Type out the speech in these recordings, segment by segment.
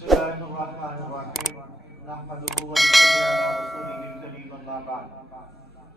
बिस्मिल्लाहिर्रहमानिर्रहीम नहमदुहु व नसल्ली अला रसूलिहिल करीम अम्मा बाद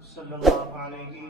सल्लल्लाहु अलैहि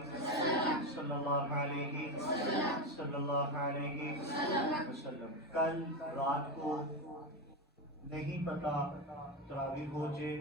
वसल्लम। कल रात को नहीं पता तरावी हो जे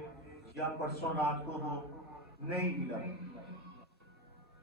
या परसों रात को हो, नहीं मिला।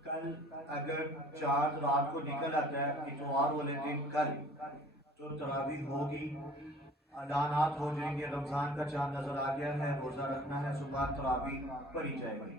कल अगर चांद रात को निकल आता है इतवार वाले दिन कल, तो तरावी होगी, अलानात हो जाएंगे, रमजान का चांद नजर आ गया है, रोजा रखना है, सुबह तरावी पढ़ी जाएगी।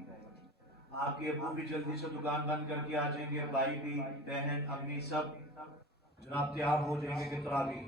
आपके अबू भी जल्दी से दुकान बंद करके आ जाएंगे, भाई भी, बहन, अम्मी सब जनाब तैयार हो जाएंगे कि तरावी है।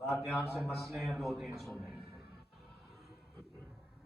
बात ध्यान से मसले हैं, 2-3 सुनने।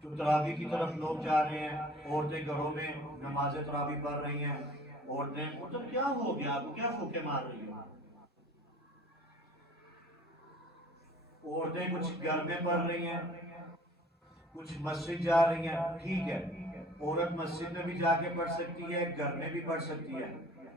तो तरावी की तरफ लोग जा रहे हैं, औरतें घरों में नमाज तरावी पढ़ रही हैं। औरतें मतलब क्या हो गया, आपको क्या फूके मार रही हो? औरतें कुछ घर में पढ़ रही हैं, कुछ मस्जिद जा रही हैं, ठीक है। औरत मस्जिद में भी जाके पढ़ सकती है, घर में भी पढ़ सकती है।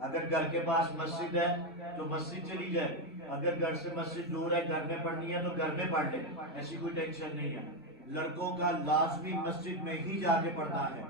अगर घर के पास मस्जिद है तो मस्जिद चली जाए, अगर घर से मस्जिद दूर है, घर में पढ़नी है तो घर में पढ़ ले, ऐसी कोई टेंशन नहीं है। लड़कों का लाजमी मस्जिद में ही जाके पढ़ना है,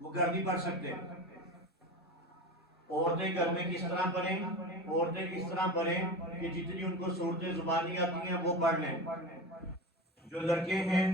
वो घर नहीं पढ़ सकते। औरतें घर में किस तरह पढ़ें? औरतें इस तरह पढ़ें कि जितनी उनको सूरतें जुबानी आती हैं वो पढ़ लें। जो लड़के हैं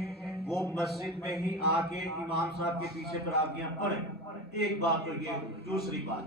वो मस्जिद में ही आके इमाम साहब के पीछे तरावियां पढ़ें। एक बात तो ये। दूसरी बात,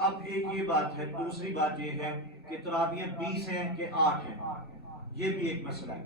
अब एक ये बात है, दूसरी बात ये है कि तरावियां 20 हैं कि 8 हैं, ये भी एक मसला है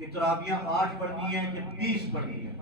कि तरावियां 8 पढ़नी है कि 20 पढ़नी है।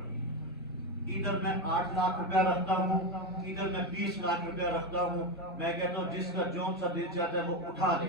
इधर मैं 8 लाख रुपया रखता हूँ, इधर मैं 20 लाख रुपया रखता हूँ। मैं कहता हूँ जिसका जो सा दिल चाहता है वो उठा ले।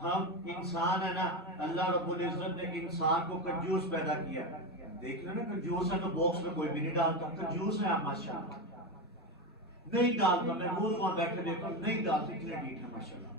हम इंसान है ना, अल्लाह रब्बुल इज्जत ने इंसान को कंजूस पैदा किया। देख लो ना, कंजूस है तो बॉक्स में कोई भी नहीं डालता। कंजूस है आप माशाल्लाह, नहीं डालता, मैं रोज वहां बैठे देखता हूँ, नहीं डालते, इतने ठीक है माशाल्लाह।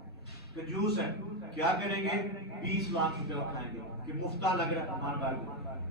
कंजूस है, क्या करेंगे? 20 लाख रुपया उठाएंगे कि मुफ्ता लग रहा है, हमारा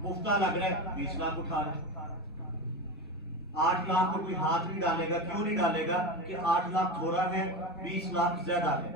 मुफ्ता लग रहा है, 20 लाख उठा रहे। 8 लाख को कोई हाथ नहीं डालेगा। क्यों नहीं डालेगा? कि 8 लाख थोड़ा है, 20 लाख ज्यादा है।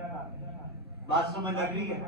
बात समझ लग रही है?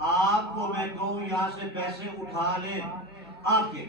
आपको मैं कहूं यहां से पैसे उठा लें आपके,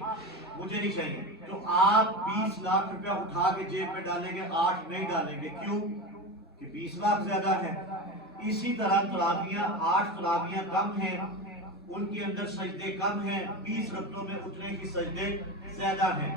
मुझे नहीं चाहिए, तो आप 20 लाख रुपया उठा के जेब में डालेंगे, 8 नहीं डालेंगे। क्यों? कि 20 लाख ज्यादा है। इसी तरह तरावियां 8 तरावियां कम हैं, उनके अंदर सजदे कम हैं, 20 रकतों में उतने की सजदे ज्यादा हैं।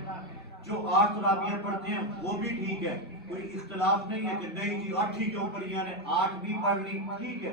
जो 8 तरावियां पढ़ते हैं वो भी ठीक है, कोई इख्तलाफ नहीं है कि नहीं जी 8 ही क्यों पढ़िया ने, 8 भी पढ़ ली, ठीक है।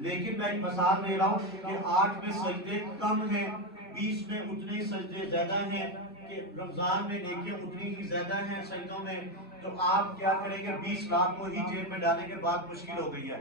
लेकिन मैं एक मिसाल दे रहा हूँ कि 8 में सजदे कम हैं, 20 में उतने ही सजदे ज्यादा हैं, कि रमजान में नेकियां उतनी ही ज्यादा हैं सजदों में। तो आप क्या करेंगे? 20 लाख को ही जेब में डालने के बाद मुश्किल हो गई है।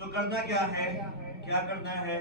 तो करना क्या है? क्या करना है?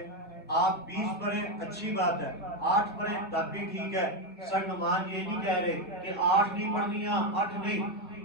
आप 20 पढ़ें, अच्छी बात है, 8 पढ़ें तब भी ठीक है। सर नमाज ये नहीं कह रहे कि 8 नहीं पढ़नी, 8 नहीं,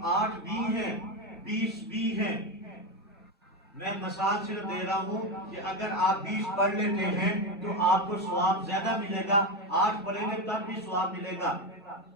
8 भी हैं, 20 भी हैं। मैं मिसाल सिर्फ दे रहा हूँ कि अगर आप 20 पढ़ लेते हैं तो आपको सवाब ज्यादा मिलेगा, 8 पढ़ेंगे तब भी सवाब मिलेगा।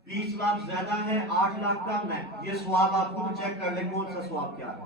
20 लाख ज्यादा है, 8 लाख कम है, ये सवाब आप खुद चेक कर ले कौन सा सवाब क्या है।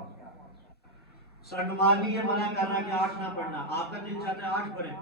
सरनुमानी ये मना कर रहा है कि 8 ना पढ़ना, आपका दिल चाहता है 8 पढ़े,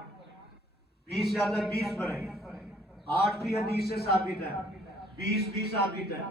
20 चाहता है 20 पढ़े। 8 भी हदीस से साबित है, 20 भी साबित है।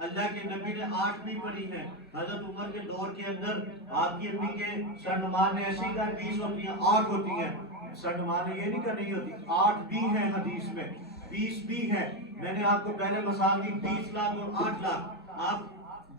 अल्लाह के नबी ने 8 भी पढ़ी है। हजरत उमर के दौर के अंदर आपकी अम्मी के सरनुमान ने ऐसी कहा 20 होती हैं, 8 होती हैं। सरनुमान ने ये नहीं कहा नहीं होती, 8 भी है हदीस में, 20 भी है। मैंने आपको पहले मिसाल दी 20 लाख और 8 लाख, आप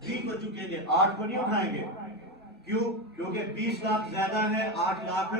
भी को चुकेंगे, 8 को नहीं उठाएंगे। क्यों? क्योंकि 20 लाख ज्यादा है, 8 लाख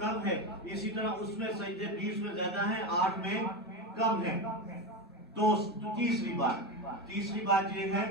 कम है। इसी तरह उसमें सजदे 20 में ज्यादा है, 8 में कम है। तो तीसरी बात ये है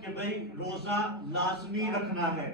कि भाई रोजा लाजमी रखना है,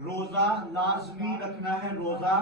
रोजा लाजमी रखना है, रोजा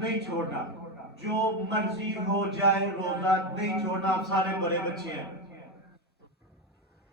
नहीं छोड़ना। जो मर्जी हो जाए रोजा नहीं छोड़ना। आप सारे बड़े बच्चे हैं,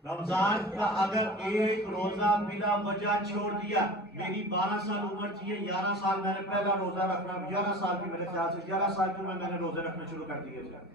रमजान का अगर एक रोजा बिना वजह छोड़ दिया, मेरी 12 साल उम्र थी, 11 साल मैंने पहला रोजा रखना, 11 साल की मेरे ख्याल से 11 साल की मैंने रोजे रखना शुरू कर दिए थे।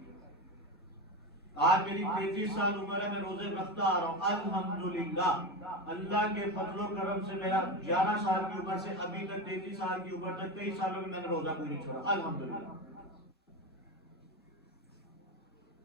आज मेरी 33 साल उम्र है, मैं रोजे रखता आ रहा हूँ अल्हम्दुलिल्लाह। अल्लाह के फजलो करम से मेरा 11 साल की उम्र से अभी तक 33 साल की उम्र तक कई सालों में मैंने रोजा कोई नहीं छोड़ा अल्हम्दुलिल्लाह।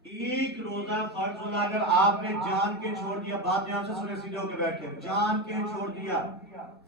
एक रोजा फर्ज होला, अगर आपने जान के छोड़ दिया, बात ध्यान से सुने, सीधे होके बैठ के, जान के छोड़ दिया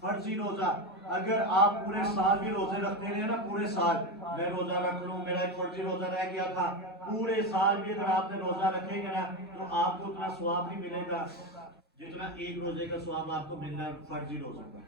फर्जी रोजा, अगर आप पूरे साल भी रोजे रखते रहे ना, पूरे साल मैं रोजा रख लूं, मेरा एक फर्जी रोजा रह गया था, पूरे साल भी अगर आपने रोजा रखेंगे ना तो आपको उतना स्वाब नहीं मिलेगा जितना एक रोजे का स्वाब आपको मिलना फर्जी रोजा का।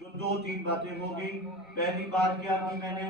तो दो तीन बातें हो गई। पहली बात क्या की मैंने,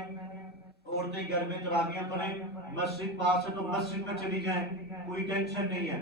औरतें घर में तरावियां पढ़ें, मस्जिद पास है तो मस्जिद में चली जाएं, कोई टेंशन नहीं है।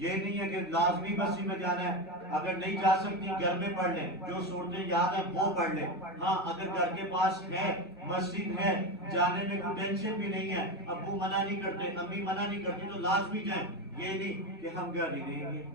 ये नहीं है कि लाजमी मस्जिद में जाना है, अगर नहीं जा सकती घर में पढ़ लें, जो सूरतें याद है वो पढ़ लें। हाँ, अगर घर के पास है, मस्जिद है, जाने में कोई टेंशन भी नहीं है, अब्बू मना नहीं करते, अम्मी मना नहीं करती, तो लाजमी जाएं। ये नहीं कि हम घर नहीं देंगे।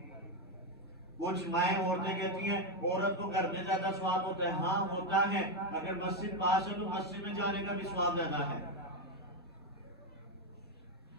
कुछ माएँ औरतें कहती हैं औरत को घर में ज्यादा स्वाब होता है। हाँ होता है, अगर मस्जिद पास है तो मस्जिद में जाने का भी स्वाब ज्यादा है।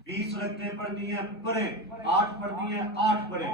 20 रकतें पढ़नी है पढ़े, 8 पढ़नी है 8 पढ़े,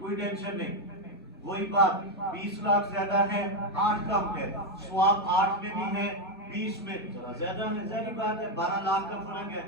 कोई टेंशन नहीं। वही बात, 20 लाख ज्यादा है, 8 कम है, स्वाब 8 में भी है, 20 में थोड़ा ज्यादा है। जाहिर बात है 12 लाख का फर्क है,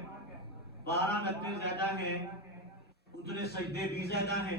12 रकतें ज्यादा है, उतने सजदे भी ज्यादा है।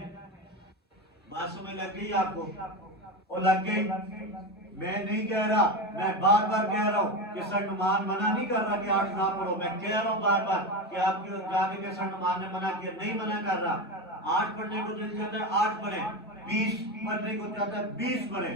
बात समझ लग गई आपको? और लग गई। मैं नहीं कह रहा, मैं बार बार कह रहा हूँ कि सर नुमान मना नहीं कर रहा कि 8 ना पढ़ो, मैं कह रहा हूँ बार बार कि आपके जाने के सर नुमान ने मना किया, नहीं मना कर रहा। 8 पढ़ने को दिल चाहता है 8 पढ़े, 20 पढ़ने को चाहता है 20 पढ़े,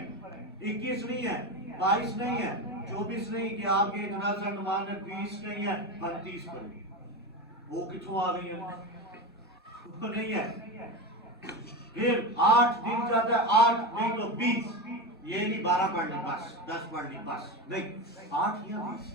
21 नहीं है, 22 नहीं है, 24 नहीं कि आपके इतना सर नुमान ने 20 नहीं है 32 पढ़े। वो कितों आ गई है? वो नहीं है। फिर 8 दिन जाता है 8 नहीं तो 20, ये नहीं 12 पढ़ ली बस, 10 पढ़ ली बस, नहीं 8 या 20।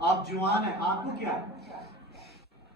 आप जवान है, आपको क्या है,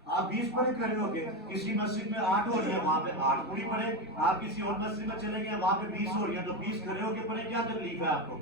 आप 20 पढ़े खड़े हो गए, किसी मस्जिद में 8 हो रही है वहां पे 8 पूरी पढ़े, आप किसी और मस्जिद में चले गए वहां पे 20 हो रही है तो 20 खड़े होके पढ़े, क्या तकलीफ है आपको?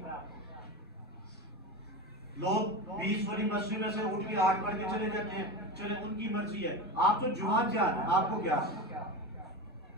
लोग 20 वाली मस्जिद में से उठ के 8 पढ़ के चले जाते हैं, चले उनकी मर्जी है, आप तो जवान जान है, आपको क्या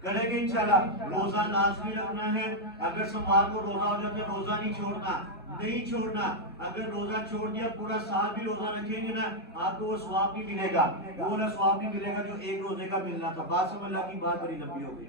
करेंगे? इंशाल्लाह रोजा लाजमी रखना है। अगर सोमवार को रोजा हो जाता है, रोजा नहीं छोड़ना, नहीं छोड़ना। अगर रोजा छोड़ दिया पूरा साल भी रोजा रखेंगे ना, आपको वो स्वाब नहीं मिलेगा, वो वाला स्वाब नहीं मिलेगा जो एक रोजे का मिलना था। बात समझ लगी? बात बड़ी लंबी हो गई,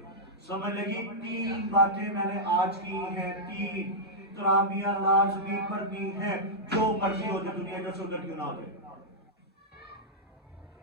समझ लगी? 3 बातें मैंने आज की हैं, 3 तरावियां लाजमी पढ़नी है, जो मर्जी हो जाए, दुनिया का सुंदर क्यों ना हो जाए।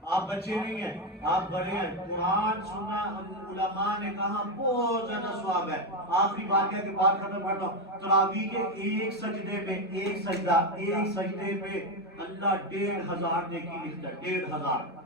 आप बच्चे नहीं हैं, आप बड़े हैं। कुरान सुनना उलमा ने कहा बहुत ज्यादा स्वाब है। आखिरी बात है कि बात खत्म करता हूँ, तरावी के एक सजदे में, एक सजदे पे अल्लाह 1500 नेकी लिखता है, 1500।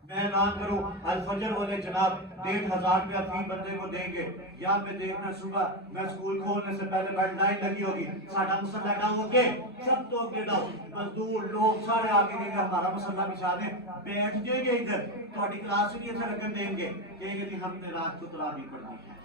मैं ऐलान करूं, अल फजर वाले जनाब 1500 रुपया फी बंदे को देंगे। यहाँ पे देखना, सुबह मैं स्कूल खोलने से पहले बैठ लाइन लगी होगी, साढ़ा मसला डाओ के सब तो अगे डाओ, मजदूर लोग सारे आगे देंगे, हमारा मसला बिछा दें, बैठ जाएंगे इधर, थोड़ी क्लास भी अच्छा लगन देंगे, कहेंगे कि हमने रात को तरावी पढ़नी है।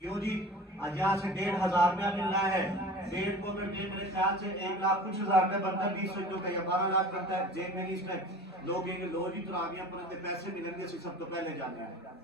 क्यों जी? आज यहाँ से 1500 रुपया मिलना है, 1.5 को मेरे ख्याल से 1 लाख कुछ हजार रुपया बनता है, 20 सजदों का या 12 लाख बनता है, जेब में इस टाइम लोग कहेंगे लो जी तरावियां पढ़ते पैसे मिलेंगे, सब तो पहले जाने हैं।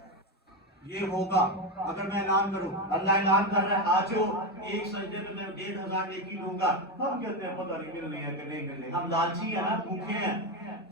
ये होगा अगर मैं ऐलान करूं, अल्लाह ऐलान कर रहा है आज एक सजदे पे मैं 1500 नेकी लूंगा। हम कहते हैं पता नहीं मिलनी है कि नहीं मिलनी, हम लालची है ना, भूखे हैं,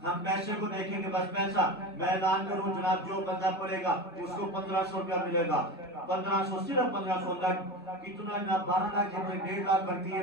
हम पैसे को देखेंगे बस पैसा। मैं ऐलान करूं जनाब, जो बंदा पड़ेगा उसको 1500 रुपया मिलेगा, 1500, सिर्फ 1500 कितना जनाब, 12 लाख जब 1.5 लाख बनती है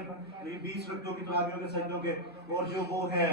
20 रकतों की तरावियों के सजदों के, और जो वो है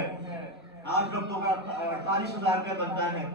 8 रकतों का 48,000 रुपया बनता है।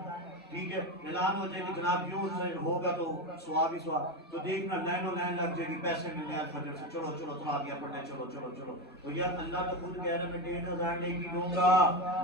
ठीक है, ऐलान हो जाएगी जनाब, जो होगा तो स्वाब ही स्वाब। तो देखना लाइनों लाइन लग जाएगी, पैसे मिलने हैं फजर से, चलो चलो तरावियां पढ़ने, चलो चलो चलो। तो यार अल्लाह तो खुद कह रहा है मैं 1500 नेकी दूंगा,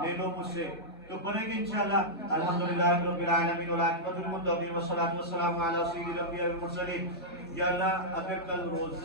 ले लो मुझसे। तो पढ़ेंगे इंशाल्लाह। अल्हम्दुलिल्लाह रब्बिल आलमीन वल आक़िबतुल मुत्तक़ीन वस्सलातु वस्सलामु अला सय्यिदिल अंबिया वल मुरसलीन। या अल्लाह अगर कल रोज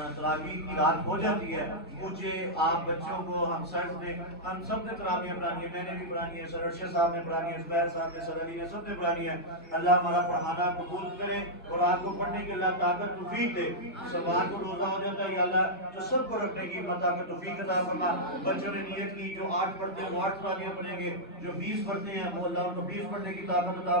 तरावी की रात हो जाती है, मुझे आप बच्चों को, हम सर ने, हम सब ने तरावियां पढ़ानी है, मैंने भी पढ़ानी है, सर अर्शद साहब ने पढ़ानी है, जुबैर साहब ने, सर अली ने, सब ने पढ़ानी है। अल्लाह हमारा पढ़ाना कबूल करे और रात को पढ़ने की अल्लाह ताकत तौफीक दे। सोमवार को रोजा हो जाता है, या अल्लाह तो सबको रखने की ताकत तौफीक अता फरमा। बच्चों ने नियत की जो 8 पढ़ते हैं वो 8 तरावियां पढ़ेंगे, जो 20 पढ़ते हैं वो अल्लाह उनको 20 पढ़ने की ताकत अता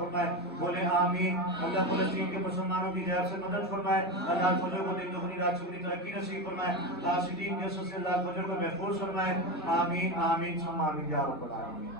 फरमाए। बोले आमीन। अल्लाह फ़लस्तीन के मुसलमानों की जैब से मदद फरमाए। अल्लाह फजर को दिन दुगनी रात चौगुनी तरक्की नसीब फरमाए। कासिदीन के से अल्लाह फजर को महफूज फरमाए। आमीन आमीन सुम्मा आमीन या रब्बल आलमीन।